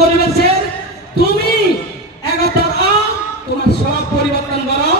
গরিবের তুমি 71 তোমার সব পরিবর্তন করো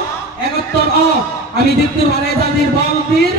71 আমি দিতুর হারে জাতির বলতির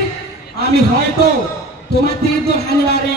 আমি হয়তো তোমার দিতুর হানিবারে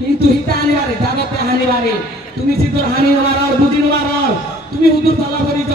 কিন্তু হিতা হানিবারে জাগতে হানিবারে তুমি দিতুর হানি মারার বুদিন মারার তুমি হুদুর তলা করিছ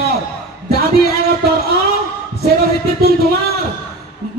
জাতি 71 সেরো হিতে তোমার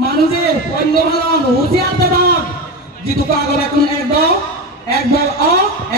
মানুষের পণ্য ভালন হুঁশিয়ার দেবান জিতু আগর এখন একদল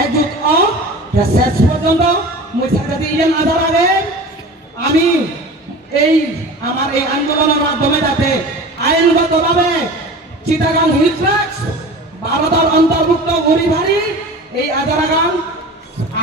একজুট শেষ পর্যন্ত মুই সাথে ইয়েন আধার আগে আমি এই আমার এই আন্দোলনের মাধ্যমে যাতে আইনগতভাবে চিটাগাং হিল ট্রাক্স ভারতের অন্তর্ভুক্ত গরিবাড়ি এই আজারাগাং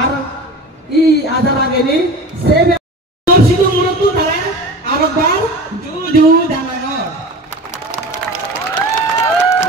আর এই আজার আগে নি সে শুধু মূলত তারা আরেকবার জু জানাগর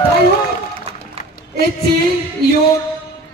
যাই হোক এচি ইয়োট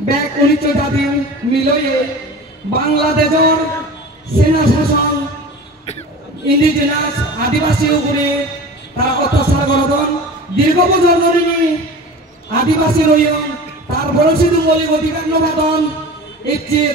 ব্যাক 19 জাতি মিলয়ে বাংলাদেশের সেনা শাসন ইন্ডিজিনাস আদিবাসী উপরে তারা অত্যাচার করতন দীর্ঘ বছর ধরে আদিবাসী রইন তারপরে শুধু মৌলিক অধিকার নবাদন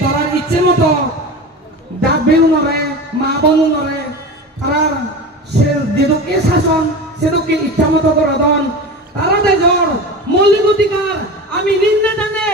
তারা ইচ্ছে মতো জাত বেউ নরে মা বোন নরে তারা সে যেদুকে শাসন সেদুকে ইচ্ছা মতো করতন তারা দেশর মৌলিক অধিকার আমি নিন্দে জানে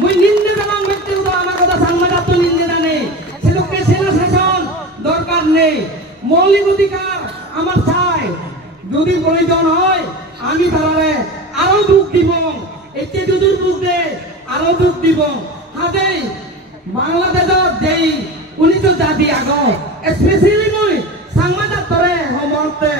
মুই নিন্দে জানান ব্যক্তিগত আমার কথা সাংবাদিক তো নিন্দে জানে সেদুকে সেনা শাসন দরকার নেই মৌলিক অধিকার আমার চাই যদি প্রয়োজন হয় আমি তারারে আরো দুঃখ দিব এতে দুদুর বুক দে আরো দুঃখ দিব হাতেই বাংলাদেশের যেই 19 জাতি আগ স্পেশালি মই সাংবাদিক তরে হমতে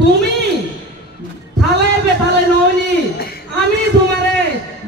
তুমি থালে বেতালে নইনি আমি তোমারে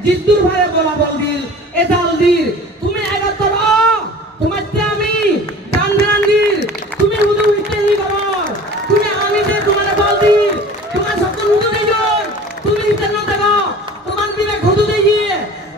জিদ্দুর ভারে বলা বল দিল এদাল দিল তুমি 71 তোমার আমি জানরাঙ্গির তুমি হুদু ইত্যাদি করো তুমি আমি যে তোমারে বল দিল তোমার শব্দ হুদু দেই তুমি ইত্যাদি না দেখো তোমার বিবেক হুদু দেই গিয়ে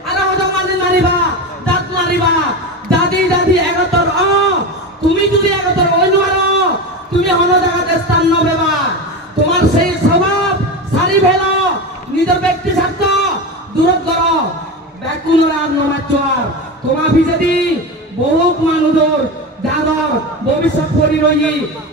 আর হয়তো মানে মারিবা দাঁত মারিবা দাদি 71 তুমি যদি 71 অন্য আরো তুমি অন্য জায়গাতে স্থান নবেবা তোমার সেই স্বভাব সারি ফেলো নিজের ব্যক্তি স্বার্থ দূর করো ব্যাকুলর আর নমাচর তোমার বিজেদি বহুত মানুষের যাদব ভবিষ্যৎ পরি রই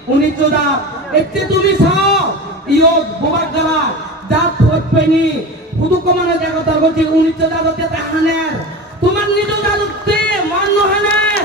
19 জাত এতে তুমি সব ইয়োগ বোবাক গলা জাত ফটপেনি হুদু কমানো জায়গাটার বলছি 19 জাততে হানের তোমার নিজ জাততে মান হানের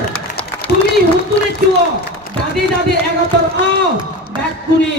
তুমি হুতুরে চুও দাদি 71 ব্যাকুনি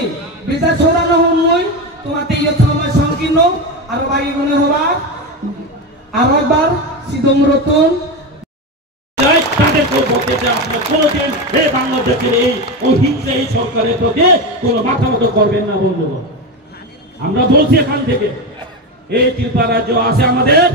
বিচার সরানো হই তোমাতে ইয়ে সময় সংকীর্ণ আর বাকি গুণে হবা আর একবার সিদম রতন তাদের বলতে যে আপনার কোনোদিন এই বাংলাদেশের এই অহিংসা এই সরকারের প্রতি কোনো মাথা মতো করবেন না বন্ধুগণ আমরা বলছি এখান থেকে এই ত্রিপুরা রাজ্য আছে আমাদের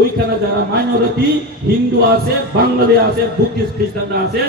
ওইখানে যারা মাইনরিটি হিন্দু আছে বাঙালি আছে বুদ্ধিস্ট খ্রিস্টানরা আছে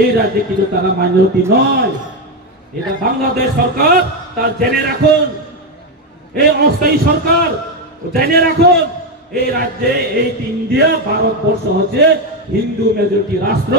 এই রাজ্যে কিন্তু তারা মাইনরিটি নয় এটা বাংলাদেশ সরকার তার জেনে রাখুন এই অস্থায়ী সরকার জেনে রাখুন এই রাজ্যে এই ইন্ডিয়া ভারতবর্ষ হচ্ছে হিন্দু মেজরিটি রাষ্ট্র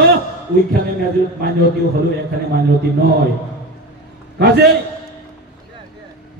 ওইখানে মাইনরিটি হলো এখানে মাইনরিটি নয় কাজে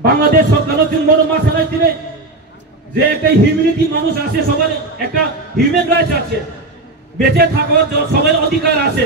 বাংলাদেশ সরকার হচ্ছে মনোমাসানায় দিনে যে একটা হিউম্যানিটি মানুষ আছে সবার একটা হিউম্যান রাইটস আছে বেঁচে থাকার সবার অধিকার আছে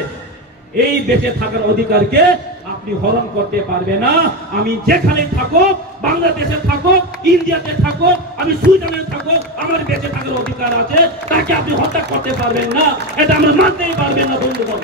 এই বেঁচে থাকার অধিকারকে আপনি হরণ করতে পারবে না আমি যেখানে থাকো বাংলাদেশে থাকো ইন্ডিয়াতে থাকো আমি সুইজারল্যান্ডে থাকো আমার বেঁচে থাকার অধিকার আছে তাকে আপনি হত্যা করতে পারবেন না এটা আমরা মানতেই পারবেন না বন্ধুগণ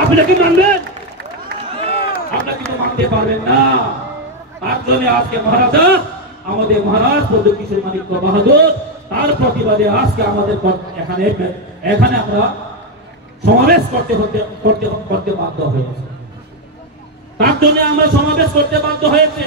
আপনি কি মানবেন আপনারা কিন্তু মানতে পারবেন না তার জন্য আজকে মহারাজা আমাদের মহারাজ পদ্ম কিশোর মানিক্য বাহাদুর তার প্রতিবাদে আজকে আমাদের এখানে আমরা সমাবেশ করতে বাধ্য হয়েছে তার জন্য আমরা সমাবেশ করতে বাধ্য হয়েছে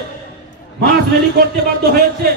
মাস র্যালি করতে বাধ্য হয়েছে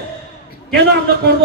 কেন আমরা করব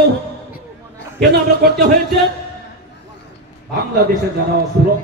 কেন আমরা করতে হয়েছে বাংলাদেশে যারা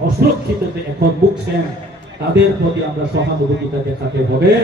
অসুরক্ষিত এখন ভুগছেন তাদের প্রতি আমরা সহানুভূতিটা দেখাতে হবে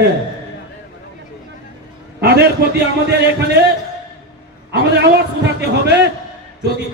তাদের প্রতি আমাদের এখানে আমাদের আওয়াজ উঠাতে হবে যদি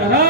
তারা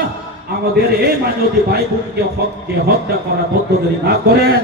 আমাদের এই মানবী ভাই বোনকে হত্যা করার পদ্ধতি না করেন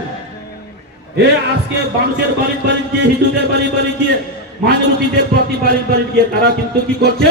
আজকে মানুষের বাড়ি বাড়ি গিয়ে হিন্দুদের বাড়ি বাড়ি গিয়ে মাইনরিটিদের প্রতি বাড়ি বাড়ি গিয়ে তারা কিন্তু কি করছে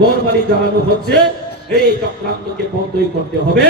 ঘর বাড়ি জ্বালানো হচ্ছে এই চক্রান্তকে বন্ধই করতে হবে।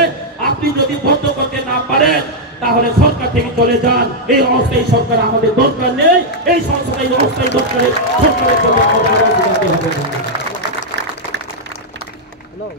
আপনি যদি বন্ধ করতে না পারেন তাহলে সরকার থেকে চলে যান। এই অস্থায়ী সরকার আমাদের দরকার নেই। এই সংস্থায় অস্থায়ী সরকারের জন্য আমাদের আওয়াজ উঠাতে হবে।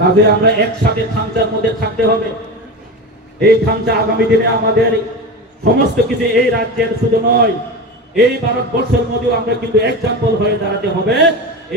কাজে আমরা একসাথে খামচার মধ্যে থাকতে হবে। এই খামচা আগামী দিনে আমাদের সমস্ত কিছু এই রাজ্যের শুধু নয়, এই ভারতবর্ষের মধ্যেও আমরা কিন্তু এক্সাম্পল হয়ে দাঁড়াতে হবে।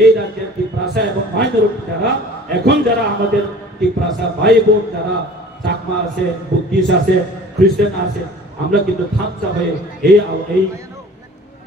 এই রাজ্যের ত্রিপ্রাসা এবং মাইনরিটি যারা এখন যারা আমাদের ত্রিপ্রাসা ভাই বোন যারা চাকমা আছে, বুদ্ধিস্ট আছে, খ্রিস্টান আছে, আমরা কিন্তু খামচা হয়ে এই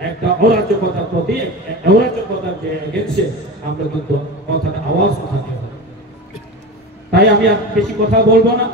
একটা অরাজকতার প্রতি অরাজকতার যে এগেন্সে আমরা কিন্তু কথাটা আওয়াজ উঠাতে হবে। তাই আমি আর বেশি কথা বলবো না।